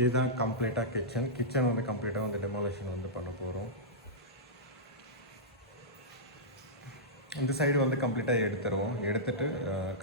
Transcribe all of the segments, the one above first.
இதுதான் கம்ப்ளீட்டாக கிச்சன் வந்து கம்ப்ளீட்டாக வந்து டெமாலிஷன் வந்து பண்ண போகிறோம். இந்த சைடு வந்து கம்ப்ளீட்டாக எடுத்துருவோம். எடுத்துகிட்டு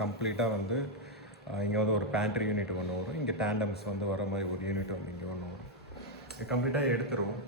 கம்ப்ளீட்டாக வந்து இங்கே வந்து ஒரு பேண்ட்ரி யூனிட் ஒன்று வரும். இங்கே டேண்டம்ஸ் வந்து வர மாதிரி ஒரு யூனிட் வந்து இங்கே ஒன்று வரும். இது கம்ப்ளீட்டாக எடுத்துருவோம்.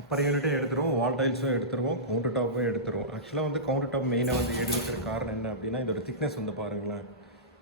அப்பர் யூனிட்டே எடுத்துருவோம், வால் டைல்ஸும் எடுத்துருவோம், கவுண்டர் டாப்பும் எடுத்துருவோம். ஆக்சுவலாக வந்து கவுண்டர் டாப் மெயினாக வந்து எடுக்கிற காரணம் என்ன அப்படின்னா, இதோட திக்னஸ் வந்து பாருங்களேன்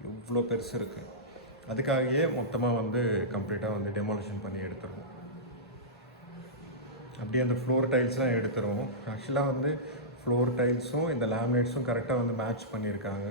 இவ்வளோ பெருசு இருக்குது. அதுக்காகவே மொத்தமாக வந்து கம்ப்ளீட்டாக வந்து டெமாலிஷன் பண்ணி எடுத்துருவோம். அப்படியே அந்த ஃப்ளோர் டைல்ஸ்லாம் எடுத்துருவோம். ஆக்சுவலாக வந்து ஃப்ளோர் டைல்ஸும் இந்த லேமினேட்ஸும் கரெக்டாக வந்து மேட்ச் பண்ணியிருக்காங்க.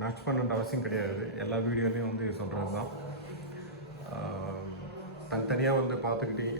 மேட்ச் பண்ணுற அவசியம் கிடையாது, எல்லா வீடியோலையும் வந்து சொல்கிறது தான். தனித்தனியாக வந்து பார்த்துக்கிட்டீங்க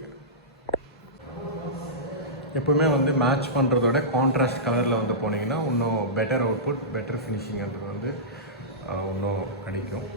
எப்போவுமே வந்து மேட்ச் பண்ணுறதோட கான்ட்ராஸ்ட் கலரில் வந்து போனீங்கன்னா இன்னும் பெட்டர் அவுட்புட், பெட்டர் ஃபினிஷிங்கிறது வந்து இன்னும் கிடைக்கும்.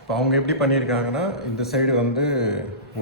இப்போ அவங்க எப்படி பண்ணியிருக்காங்கன்னா, இந்த சைடு வந்து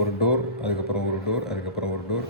ஒரு டோர், அதுக்கப்புறம் ஒரு டோர், அதுக்கப்புறம் ஒரு டோர்,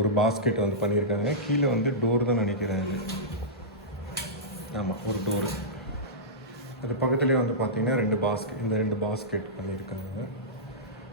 ஒரு பாஸ்கெட் வந்து பண்ணியிருக்காங்க. கீழே வந்து டோர் தான் நினைக்கிறேன் இது. ஆமாம், ஒரு டோரு. அது பக்கத்துலேயே வந்து பார்த்திங்கன்னா ரெண்டு பாஸ்கெட் பண்ணியிருக்காங்க.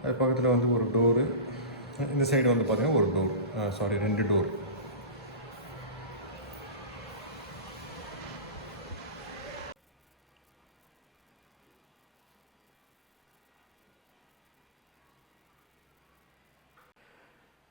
அது பக்கத்தில் வந்து ஒரு டோரு. இந்த சைடு வந்து பார்த்திங்கன்னா ஒரு டோர், 2 டோர்.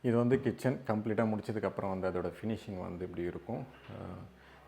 இது வந்து கிச்சன் கம்ப்ளீட்டாக முடிச்சதுக்கப்புறம் வந்து அதோடய ஃபினிஷிங் வந்து இப்படி இருக்கும்.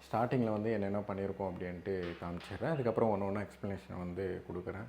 ஸ்டார்டிங்கில் வந்து என்னென்ன பண்ணியிருக்கோம் அப்படின்ட்டு காமிச்சிடுறேன். அதுக்கப்புறம் ஒன்று எக்ஸ்ப்ளனேஷன் வந்து கொடுக்குறேன்.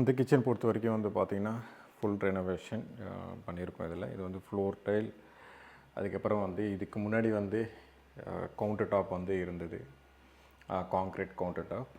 இந்த கிச்சன் பொறுத்த வரைக்கும் வந்து பார்த்திங்கன்னா ஃபுல் ரெனோவேஷன் பண்ணியிருக்கோம். இது வந்து ஃப்ளோர் டைல், அதுக்கப்புறம் வந்து இதுக்கு முன்னாடி வந்து கவுண்டர் டாப் வந்து இருந்தது, காங்க்ரீட் கவுண்டர் டாப்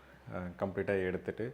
கம்ப்ளீட்டாக எடுத்துகிட்டு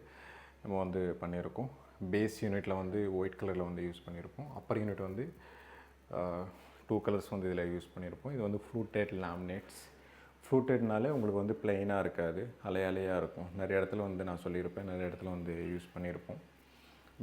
நம்ம வந்து பண்ணியிருக்கோம். பேஸ் யூனிட்டில் வந்து ஒயிட் கலரில் வந்து யூஸ் பண்ணியிருப்போம். அப்பர் யூனிட் வந்து 2 கலர்ஸ் வந்து இதில் யூஸ் பண்ணியிருப்போம். இது வந்து ஃப்ளூட்டட் லேமினேட்ஸ். ஃப்ளூட்டட்னாலே உங்களுக்கு வந்து பிளெயினாக இருக்காது, அலையாக இருக்கும். நிறைய இடத்துல வந்து நான் சொல்லியிருப்பேன், நிறைய இடத்துல வந்து யூஸ் பண்ணியிருப்போம்.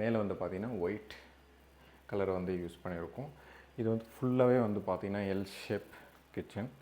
மேலே வந்து பார்த்திங்கன்னா ஒயிட் கலர் வந்து யூஸ் பண்ணியிருக்கோம். இது வந்து ஃபுல்லாகவே வந்து பார்த்திங்கன்னா எல் ஷேப் கிச்சன்.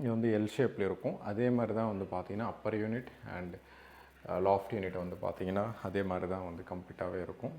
இது வந்து எல் ஷேப்பில் இருக்கும். அதே மாதிரி தான் வந்து பார்த்திங்கன்னா upper unit and loft unit வந்து பார்த்திங்கன்னா அதே மாதிரி தான் வந்து கம்ப்ளீட்டாகவே இருக்கும்.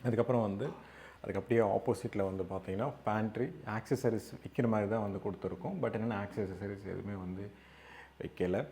அதுக்கப்புறம் வந்து அதுக்கு அப்படியே ஆப்போசிட்டில் வந்து பார்த்திங்கன்னா பேண்ட்ரி, ஆக்சசரிஸ் விற்கிற மாதிரி தான் வந்து கொடுத்துருக்கோம். பட் என்னென்னா ஆக்சசரிஸ் எதுவுமே வந்து வைக்கலை.